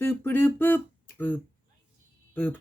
Boop, boop, boop, boop, boop.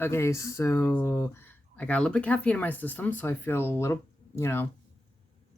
Okay, so I got a little bit of caffeine in my system, so I feel a little,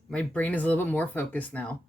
my brain is a little bit more focused now.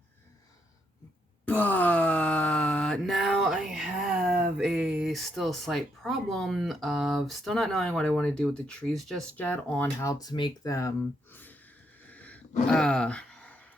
But now I have a still slight problem of still not knowing what I want to do with the trees just yet on how to make them uh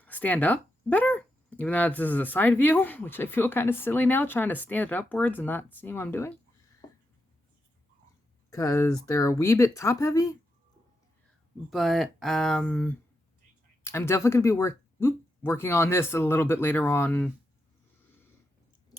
stand up better. Even though this is a side view, which I feel kind of silly now, trying to stand it upwards and not seeing what I'm doing. Because they're a wee bit top heavy. But I'm definitely going to be working on this a little bit later on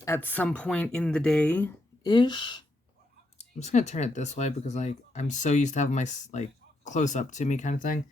at some point in the day-ish. I'm just going to turn it this way because I'm so used to having my close up to me kind of thing.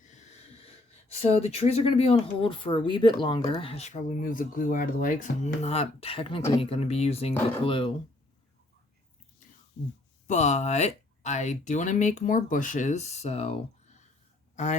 So the trees are going to be on hold for a wee bit longer. I should probably move the glue out of the way because I'm not technically going to be using the glue. But I do want to make more bushes, so I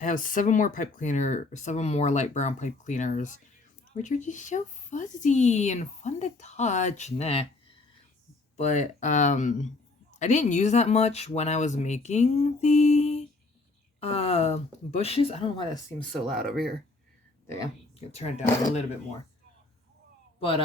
have 7 more light brown pipe cleaners, which are just so fuzzy and fun to touch. Nah. But I didn't use that much when I was making the bushes. I don't know why that seems so loud over here. There, I'm gonna turn it down a little bit more. But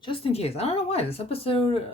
just in case, I don't know why this episode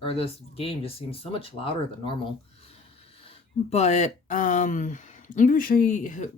or this game just seems so much louder than normal. But let me show you.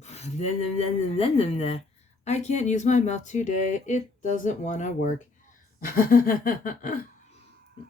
I can't use my mouth today. It doesn't want to work.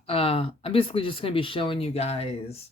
I'm basically just gonna be showing you guys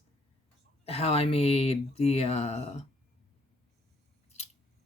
how I made the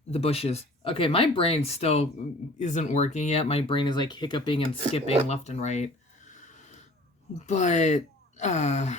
bushes. Okay, my brain still isn't working yet. My brain is like hiccuping and skipping left and right. But I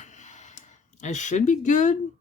should be good.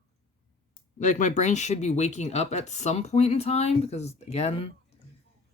Like my brain should be waking up at some point in time because again,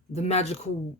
the magical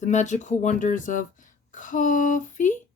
wonders of coffee.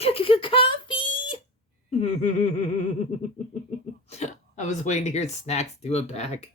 Coffee. I was waiting to hear Snacks do it back.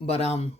But I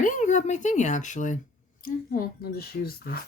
didn't grab my thingy actually. Well, I'll just use this.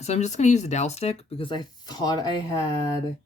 So I'm just gonna use the dowel stick because I thought I had.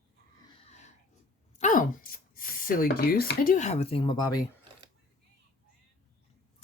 Oh, silly goose! I do have a thingamabobby.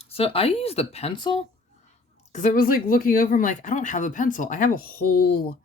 So I used the pencil because I was like looking over. I'm like, I don't have a pencil. I have a whole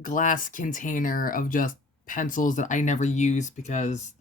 glass container of just pencils that I never use because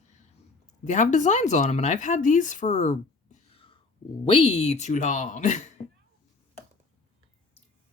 they have designs on them, and I've had these for way too long.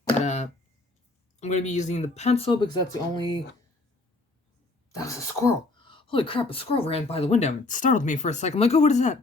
But, I'm going to be using the pencil because that's the only... That was a squirrel. Holy crap, a squirrel ran by the window. It startled me for a second. I'm like, oh, what is that?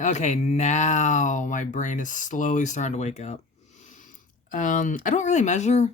Okay, now my brain is slowly starting to wake up. I don't really measure.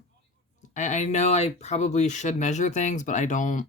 I know I probably should measure things, but I don't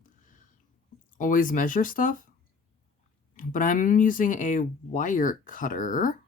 always measure stuff. But I'm using a wire cutter.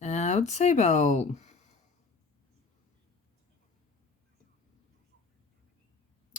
And I would say about...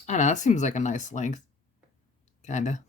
I don't know, that seems like a nice length. Kinda.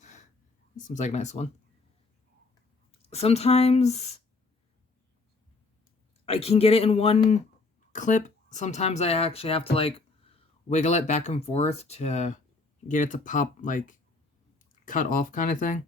That seems like a nice one. Sometimes I can get it in one clip. Sometimes I actually have to like wiggle it back and forth to get it to pop, like cut off kind of thing.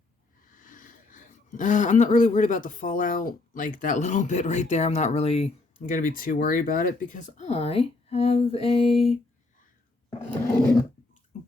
I'm not really worried about the fallout, like that little bit right there. I'm not really gonna be too worried about it because I have a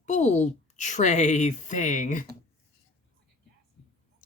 bowl tray thing.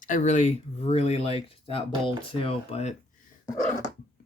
I really, really liked that bowl too, but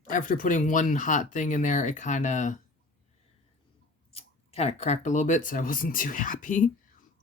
after putting one hot thing in there, it kind of cracked a little bit, so I wasn't too happy.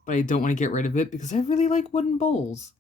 But I don't want to get rid of it because I really like wooden bowls.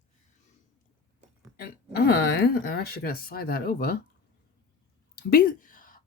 And I'm actually gonna slide that over.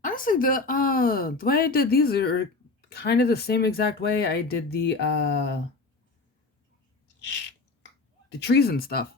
Honestly, the way I did these are kind of the same exact way I did the trees and stuff.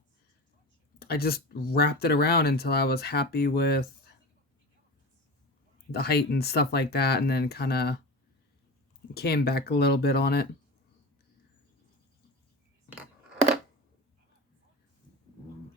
I just wrapped it around until I was happy with the height and stuff like that, and then kind of came back a little bit on it.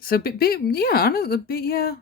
So, yeah, yeah.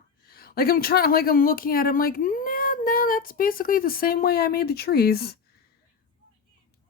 Like I'm looking at it, I'm like, nah, that's basically the same way I made the trees.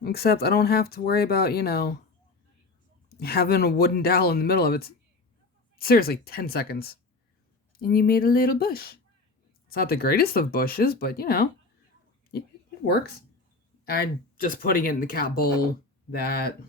Except I don't have to worry about, having a wooden dowel in the middle of it. Seriously, 10 seconds. And you made a little bush. It's not the greatest of bushes, but it works. I'm just putting it in the cat bowl that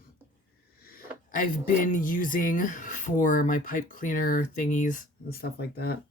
I've been using for my pipe cleaner thingies and stuff like that.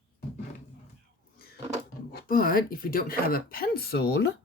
But if you don't have a pencil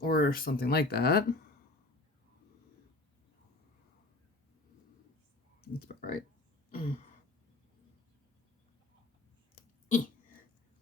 or something like that, that's about right.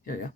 Here we go.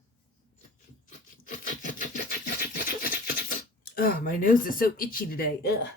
Oh, my nose is so itchy today. Ugh.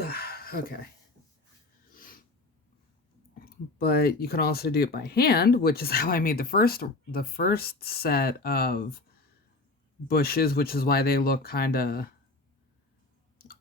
Ugh. Okay. But you can also do it by hand, which is how I made the first set of bushes, which is why they look kind of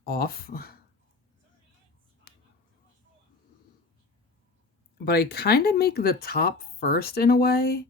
off. But I kind of make the top first in a way,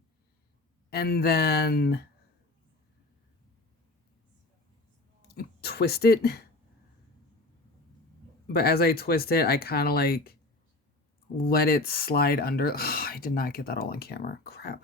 and then twist it. But as I twist it, I kind of like let it slide under. Ugh, I did not get that all on camera. Crap.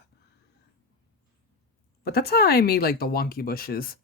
But that's how I made like the wonky bushes.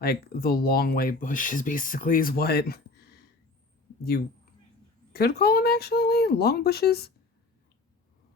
Like the long way bushes basically is what you could call them actually. Long bushes.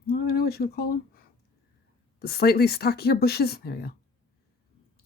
I don't really know what you would call them. The slightly stockier bushes. There we go.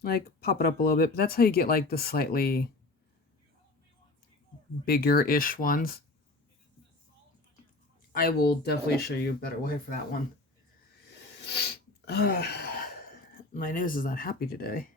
Like pop it up a little bit. But that's how you get like the slightly bigger-ish ones. I will definitely show you a better way for that one. My nose is not happy today.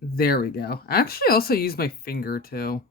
There we go. I actually also use my finger too.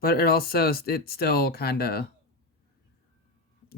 But it still kind of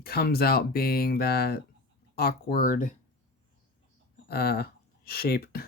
comes out being that awkward shape.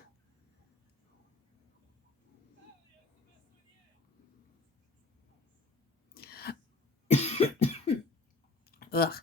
Ugh.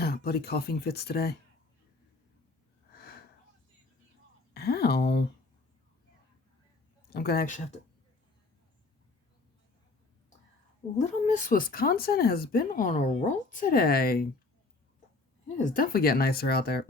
Oh, bloody coughing fits today. Ow. I'm gonna actually have to. Little Miss Wisconsin has been on a roll today. It is definitely getting nicer out there.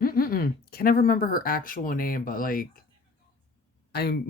Can never remember her actual name, but like, I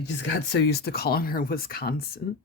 just got so used to calling her Wisconsin.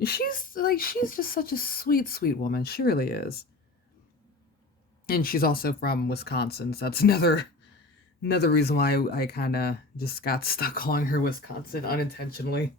She's just such a sweet, sweet woman. She really is. And she's also from Wisconsin, so that's another reason why I kind of just got stuck calling her Wisconsin unintentionally.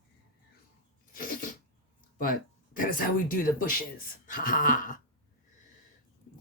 But that is how we do the bushes. Ha ha.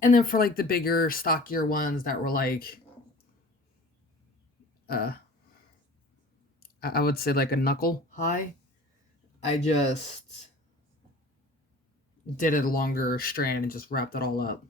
And then for like the bigger, stockier ones that were like, I would say like a knuckle high, I just did a longer strand and just wrapped it all up.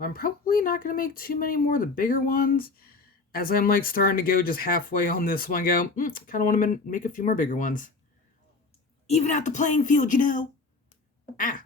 I'm probably not going to make too many more of the bigger ones, as I'm like starting to go just halfway on this one. Go, kind of want to make a few more bigger ones. Even out the playing field, Ah.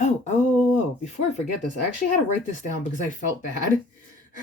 Oh, before I forget this, I actually had to write this down because I felt bad.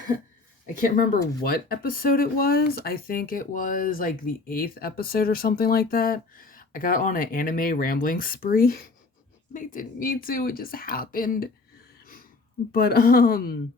I can't remember what episode it was. I think it was like the 8th episode or something like that. I got on an anime rambling spree. I didn't mean to, it just happened. But don't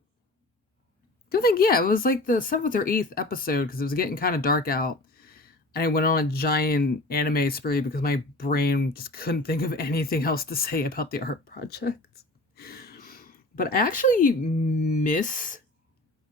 think, yeah, it was like the 7th or 8th episode because it was getting kind of dark out. And I went on a giant anime spree because my brain just couldn't think of anything else to say about the art project. But I actually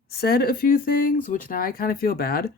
said a few things, which now I kind of feel bad.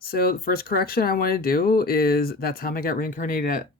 So the first correction I want to do is that time I got reincarnated at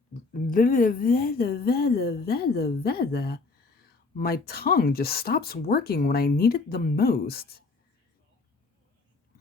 my tongue just stops working when I need it the most.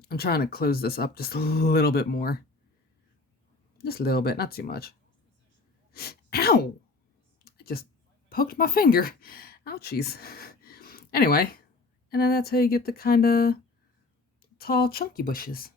I'm trying to close this up just a little bit more. Just a little bit, not too much. Ow! I just poked my finger. Ouchies. Anyway, and then that's how you get the kind of tall, chunky bushes.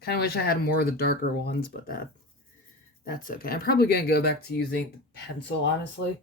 Kind of wish I had more of the darker ones, but that That's okay. I'm probably gonna go back to using the pencil, honestly.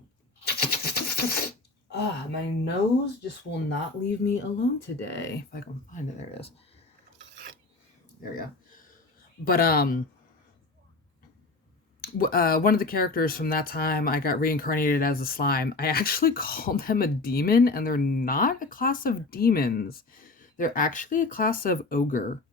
My nose just will not leave me alone today. If I can find it, there it is. There we go. But one of the characters from that time, I got reincarnated as a slime. I actually called them a demon, and they're not a class of demons. They're actually a class of ogre.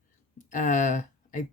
Uh, I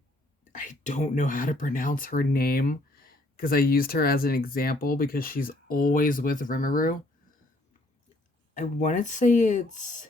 I don't know how to pronounce her name because I used her as an example because she's always with Rimuru. I want to say it's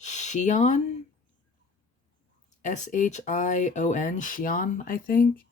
Shion, Shion, Shion, I think.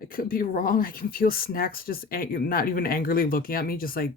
I could be wrong. I can feel Snacks just not even angrily looking at me, just like,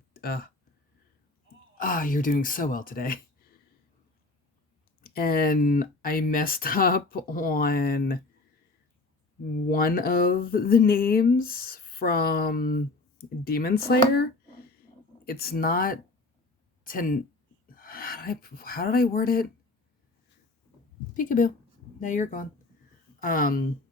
you're doing so well today. And I messed up on one of the names from Demon Slayer. It's not Ten. How did I word it? Peekaboo. Now you're gone.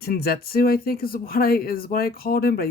Tenzetsu, I think is what I called him, but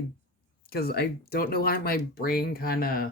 because I don't know why my brain kind of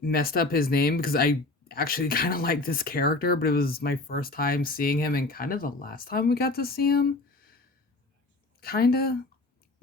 messed up his name because I actually kind of like this character, but it was my first time seeing him and kind of the last time we got to see him. Kind of,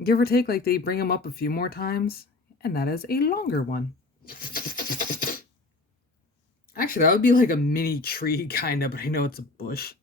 give or take, like they bring him up a few more times, and that is a longer one. Actually, that would be like a mini tree, kind of, but I know it's a bush.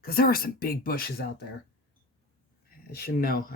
Because there are some big bushes out there. I should know.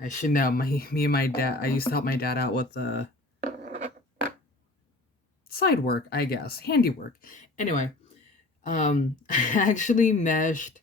I should know. Me and my dad, I used to help my dad out with side work, I guess. Handiwork. Anyway, I actually meshed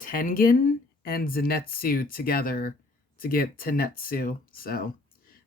Tengen and Zenitsu together to get Tenetsu. So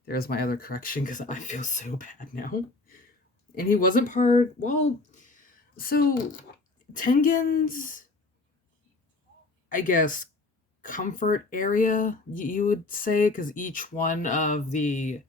there's my other correction because I feel so bad now. And he wasn't part. Well, so Tengen's, I guess, comfort area, you would say, because each one of the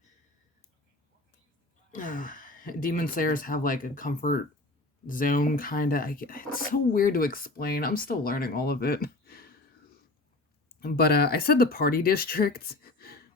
Demon Slayers have like a comfort zone, kind of. It's so weird to explain. I'm still learning all of it. But I said the party district,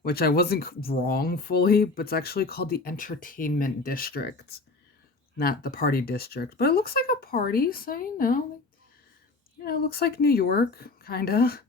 which I wasn't wrong fully, but it's actually called the entertainment district, not the party district. But it looks like a party, so it looks like New York, kind of.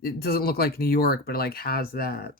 It doesn't look like New York, but it like has that.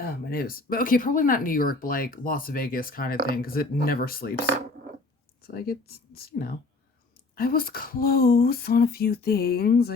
Oh, my nose. But okay, probably not New York, but like Las Vegas kind of thing, because it never sleeps. It's like it's. I was close on a few things.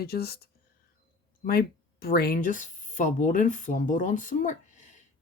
My brain just fumbled and flumbled on somewhere.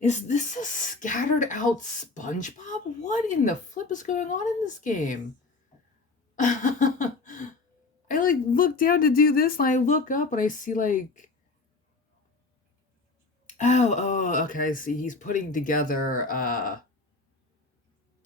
Is this a scattered out SpongeBob? What in the flip is going on in this game? I like look down to do this and I look up and I see like, okay, I see. He's putting together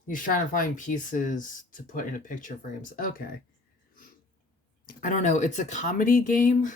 he's trying to find pieces to put in a picture frames. Okay. I don't know. It's a comedy game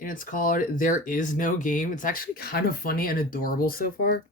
and it's called There Is No Game. It's actually kind of funny and adorable so far.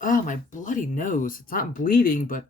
Oh, my bloody nose. It's not bleeding, but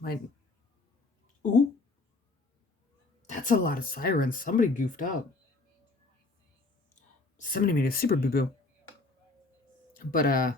my ooh. That's a lot of sirens. Somebody goofed up. Somebody made a super boo-boo. But I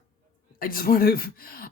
just wanted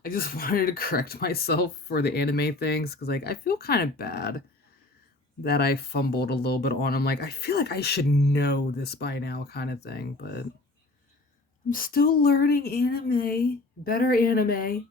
I just wanted to correct myself for the anime things cuz like I feel kind of bad that I fumbled a little bit on. I'm like I feel like I should know this by now kind of thing, but I'm still learning anime, better anime,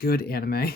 good anime.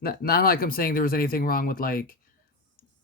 Not like I'm saying there was anything wrong with like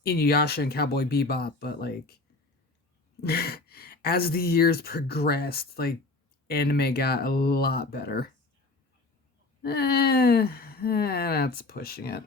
Inuyasha and Cowboy Bebop, but like as the years progressed, like anime got a lot better. That's pushing it.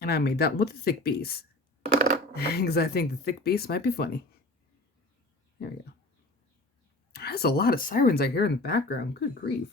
And I made that with the thick beast. Because I think the thick beast might be funny. There we go. There's a lot of sirens I hear in the background. Good grief.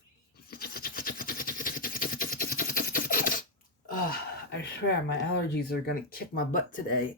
I swear my allergies are gonna kick my butt today.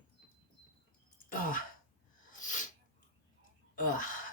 Ugh.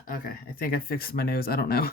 Okay, I think I fixed my nose. I don't know.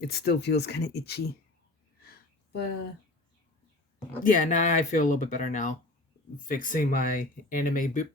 It still feels kind of itchy. But yeah, now I feel a little bit better now. fixing my anime boo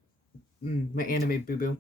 boo.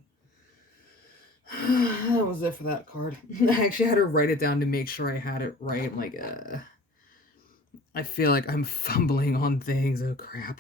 That was it for that card. I actually had to write it down to make sure I had it right. I'm like, I feel like I'm fumbling on things. Oh crap.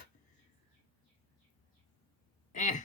Eh.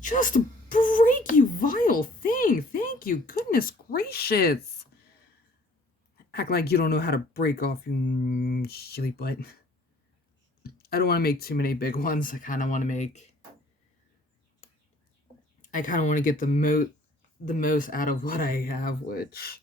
Just break, you vile thing. Thank you. Goodness gracious. Act like you don't know how to break off, you silly butt. I don't want to make too many big ones. I kind of want to get the most out of what I have, which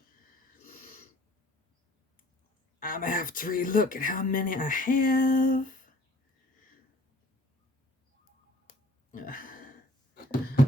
I'm gonna have to relook at how many I have.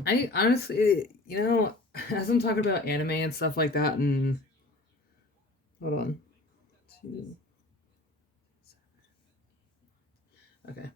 I honestly, as I'm talking about anime and stuff like that, and hold on, okay,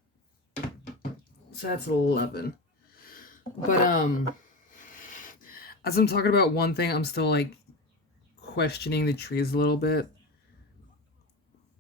so that's 11. But as I'm talking about one thing, I'm still like questioning the trees a little bit.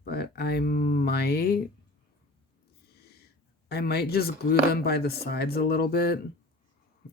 But I might just glue them by the sides a little bit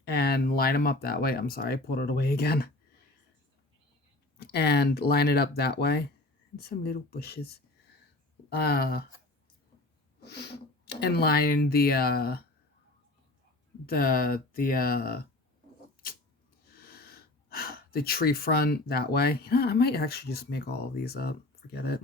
and line them up that way. I'm sorry, I pulled it away again. And line it up that way. And some little bushes. And line the tree front that way. I might actually just make all of these up. Forget it.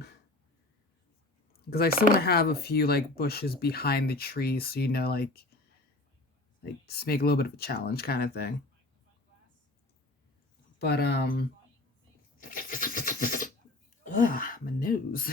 Because I still want to have a few like bushes behind the trees, so like just make a little bit of a challenge kind of thing. But my nose.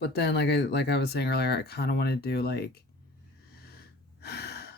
But then like I was saying earlier, I kind of want to do like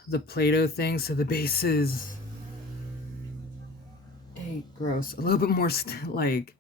the Play-Doh thing, so the base is gross, a little bit more like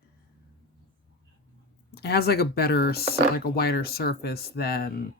it has like a better, like a wider surface than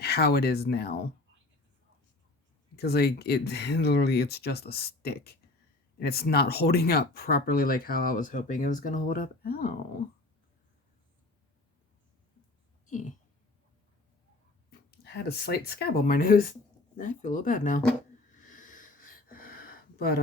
how it is now, because like it literally it's just a stick and it's not holding up properly like how I was hoping it was gonna hold up. Ow. I had a slight scab on my nose. I feel a little bad now. But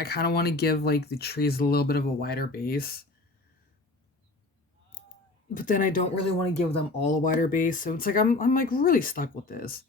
I kind of want to give like the trees a little bit of a wider base. But then I don't really want to give them all a wider base, so it's like I'm like really stuck with this.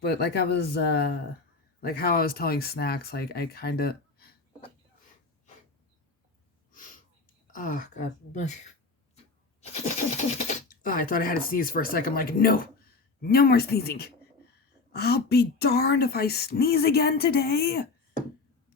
But like I was like how I was telling Snacks, like I kind of oh god. Oh, I thought I had to sneeze for a second. I'm like, no more sneezing. I'll be darned if I sneeze again today.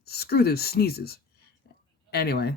Screw those sneezes. Anyway,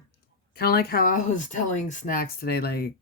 kind of like how I was telling Snacks today, like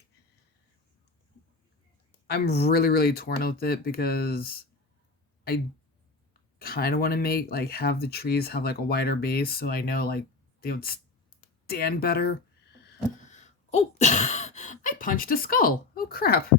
I'm really, really torn with it because I kind of want to make like have the trees have like a wider base so I know like they would stand better. Oh, I punched a skull. Oh crap.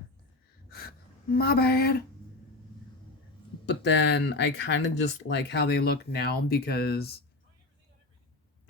My bad. But then I kind of just like how they look now because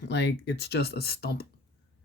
like it's just a stump.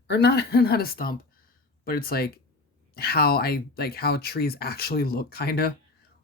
Or not not a stump, but it's like how trees actually look kind of.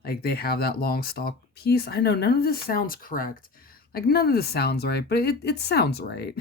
Like they have that long stalk piece. I know none of this sounds correct. Like none of this sounds right, but it sounds right.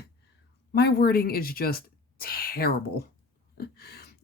My wording is just terrible.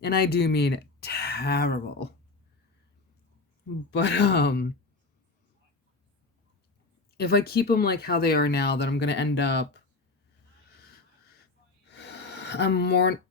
And I do mean terrible. But if I keep them like how they are now, then I'm gonna end up I'm more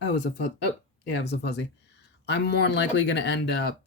oh, it was a oh yeah, it was a fuzzy. I'm more than likely gonna end up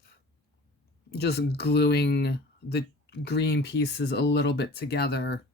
just gluing the green pieces a little bit together,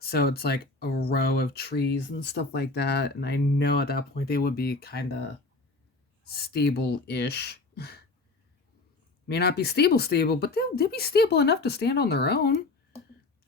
so it's like a row of trees and stuff like that, and I know at that point they would be kind of stable-ish. May not be stable, but they'll be stable enough to stand on their own,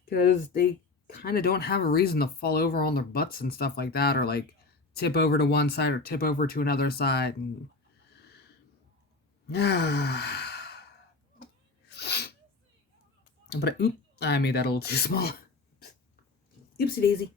because they kind of don't have a reason to fall over on their butts and stuff like that, or like tip over to one side or tip over to another side. And but I made that a little too small. Oopsie daisy.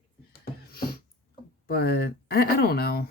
But I don't know.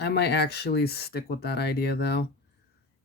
I might actually stick with that idea though.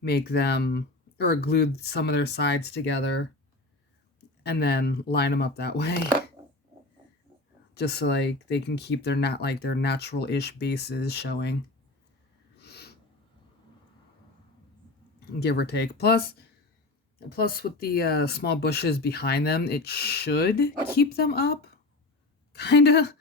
Make them or glue some of their sides together and then line them up that way. Just so like they can keep their their natural-ish bases showing. Give or take. Plus with the small bushes behind them, it should keep them up. Kinda.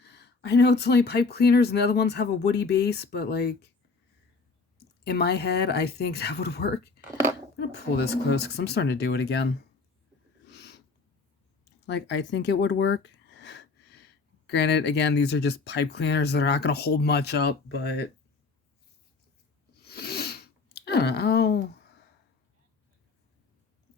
I know it's only pipe cleaners and the other ones have a woody base, but like in my head, I think that would work. I'm gonna pull this close because I'm starting to do it again. Like, I think it would work. Granted, again, these are just pipe cleaners that are not gonna hold much up, but I don't know.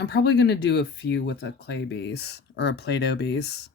I'm probably gonna do a few with a clay base or a Play-Doh base.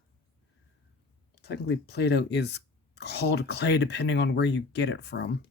Technically, Play-Doh is called clay depending on where you get it from.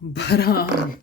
But, ow.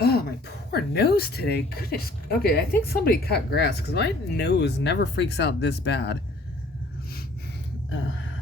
Oh, my poor nose today. Goodness. Okay, I think somebody cut grass because my nose never freaks out this bad.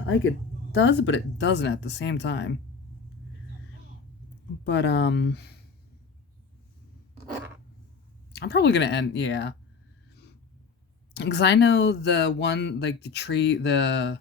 Like it does, but it doesn't at the same time. But, I'm probably gonna end, yeah. Because I know the one, like the tree, the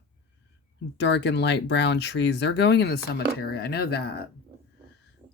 dark and light brown trees, they're going in the cemetery. I know that.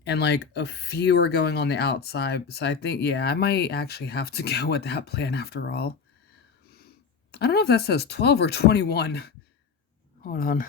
And like a few are going on the outside. So I think, yeah, I might actually have to go with that plan after all. I don't know if that says 12 or 21. Hold on.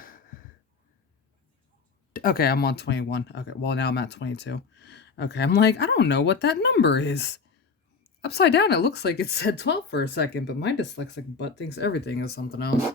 Okay, I'm on 21. Okay, well, now I'm at 22. Okay, I'm like, I don't know what that number is. Upside down, it looks like it said 12 for a second, but my dyslexic butt thinks everything is something else.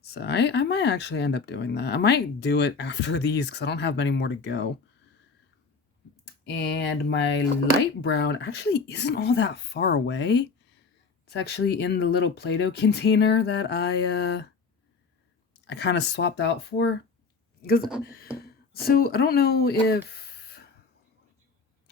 So I might actually end up doing that. I might do it after these because I don't have many more to go. And my light brown actually isn't all that far away. It's actually in the little Play-Doh container that I kind of swapped out for. So I don't know if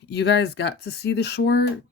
you guys got to see the short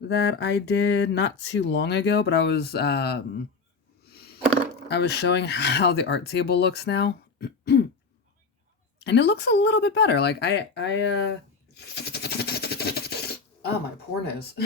that I did not too long ago, but I was showing how the art table looks now. And it looks a little bit better. Like oh, my poor nose.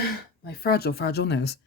My fragile nose.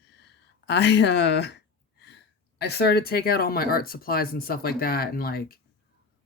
I started to take out all my art supplies and stuff like that and like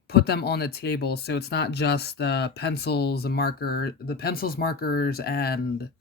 put them on the table so it's not just the pencils, markers, and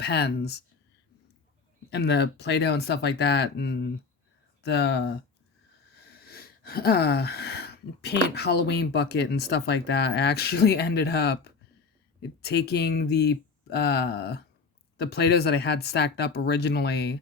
pens and the Play-Doh and stuff like that and the paint Halloween bucket and stuff like that. I actually ended up taking the Play-Dohs that I had stacked up originally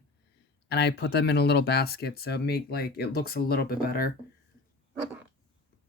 and I put them in a little basket so it looks a little bit better. I've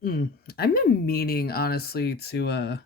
been meaning honestly to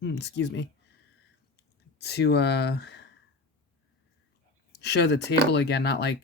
excuse me, to show the table again, not like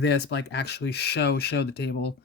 this, but like actually show the table.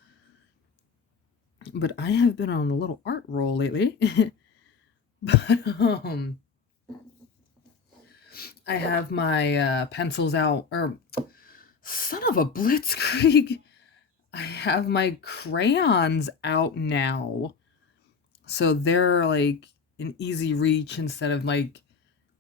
But I have been on a little art roll lately. But I have my pencils out, or son of a blitzkrieg, I have my crayons out now. So they're like an easy reach instead of like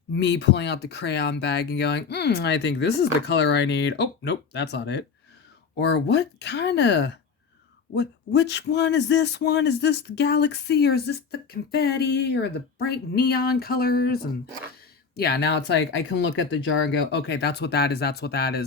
me pulling out the crayon bag and going, I think this is the color I need. Oh, nope, that's not it. Or which one is this one? Is this the galaxy or is this the confetti or the bright neon colors? And yeah, now it's like I can look at the jar and go, okay, that's what that is,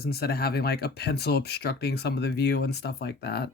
instead of having like a pencil obstructing some of the view and stuff like that.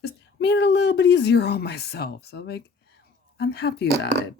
Just made it a little bit easier on myself. So like, I'm happy about it.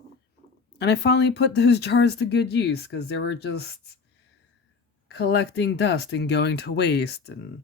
And I finally put those jars to good use because they were just collecting dust and going to waste. And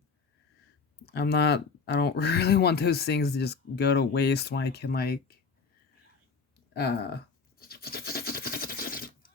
I don't really want those things to just go to waste when I can like,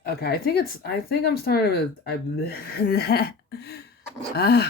okay, I think I'm starting with,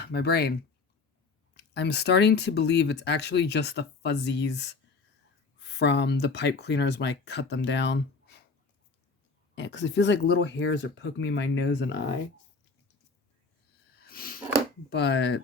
my brain. I'm starting to believe it's actually just the fuzzies from the pipe cleaners when I cut them down. Yeah, because it feels like little hairs are poking me in my nose and eye. But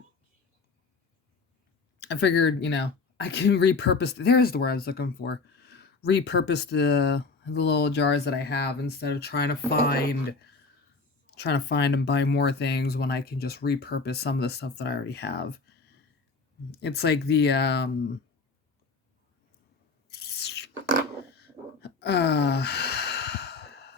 I figured, I can repurpose. There's the word I was looking for. Repurpose the little jars that I have instead of trying to find and buy more things when I can just repurpose some of the stuff that I already have. It's like the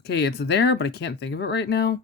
okay, it's there, but I can't think of it right now.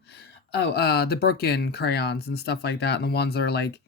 Oh, the broken crayons and stuff like that, and the ones that are like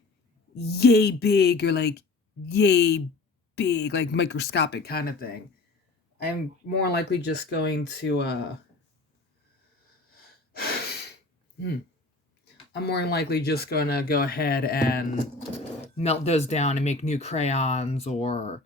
yay big or like yay big, like microscopic kind of thing. I'm more likely just going to I'm more than likely just gonna go ahead and melt those down and make new crayons or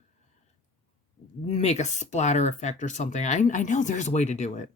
make a splatter effect or something. I know there's a way to do it.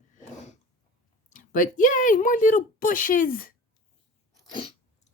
But yay, more little bushes!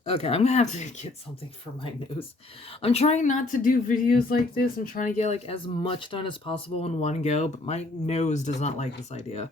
Okay, I'm gonna have to get something for my nose. I'm trying not to do videos like this. I'm trying to get like as much done as possible in one go, but my nose does not like this idea.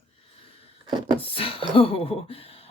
So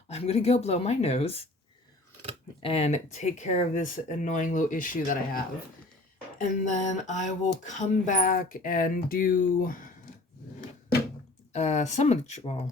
I'm gonna go blow my nose and take care of this annoying little issue that I have. And then I will come back and do some of the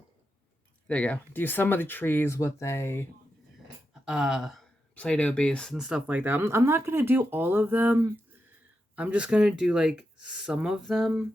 there you go. Do some of the trees with a Play-Doh base and stuff like that. I'm not gonna do all of them. I'm just gonna do like some of them.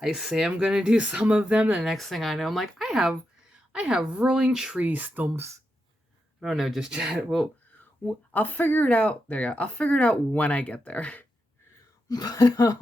I say I'm gonna do some of them, the next thing I know, I'm like, I have rolling tree stumps. I don't know, just chat. Well, I'll figure it out. There you go. I'll figure it out when I get there. But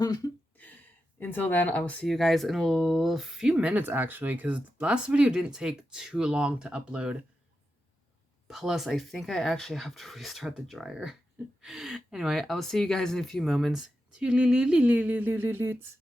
until then, I will see you guys in a few minutes actually, because last video didn't take too long to upload. Plus, I think I actually have to restart the dryer. Anyway, I will see you guys in a few moments.